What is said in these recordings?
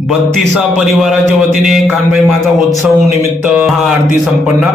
बत्तीसा परिवाराच्या वतीने कानबाई माता उत्सव निमित्त हा आरती संपन्न।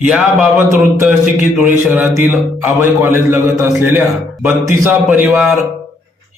याबाबत वृत्त असे की धुळे शहरातील अभय कॉलेज लगत असलेल्या बत्तीसा परिवार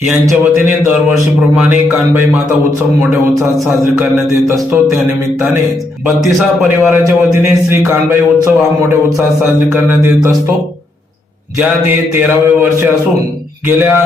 यांच्या वतीने दरवर्षीप्रमाणे कानबाई माता उत्सव मोठ्या उत्साहात साजरी करण्यात येत असतो। त्या निमित्ताने बत्तीसा परिवाराच्या वतीने श्री कानबाई उत्सव हा मोठ्या उत्साहात साजरी करण्यात येत असतो, ज्यात हे 13वे वर्ष असून गेल्या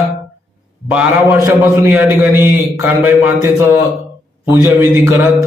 12 वर्षापासून या ठिकाणी कानबाई मातेचं पूजा विधी करत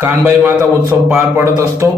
कानबाई माता उत्सव पार पडत असतो।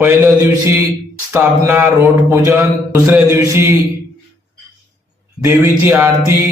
पहिल्या दिवशी स्थापना, रोट पूजन, दुसऱ्या दिवशी देवीची आरती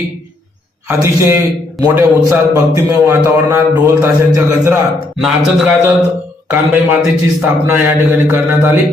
अतिशय मोठ्या उत्साहात भक्तिमय वातावरणात ढोल ताशांच्या गजरात नाचत गाजत कानबाई मातेची स्थापना या ठिकाणी करण्यात आली।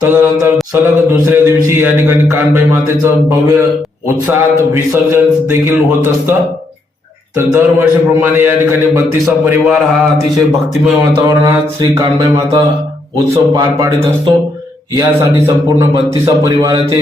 तदनंतर सलग दुसऱ्या दिवशी या ठिकाणी कानबाई मातेचं भव्य उत्साहात विसर्जन देखील होत असतं। तर दरवर्षीप्रमाणे या ठिकाणी बत्तीसा परिवार हा अतिशय भक्तिमय वातावरणात श्री कानबाई माता उत्सव पार पाडित असतो। यासाठी संपूर्ण बत्तीसा परिवाराचे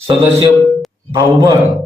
सदस्य, भाऊबंद,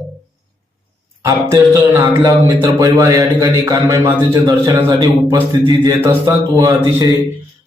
आप्तेष्ट, नातलग, मित्र परिवार या ठिकाणी कानबाई मातेच्या दर्शनासाठी उपस्थिती देत असतात व अतिशय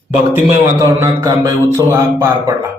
भक्तिमय वातावरणात कानबाई उत्सव हा पार पडला।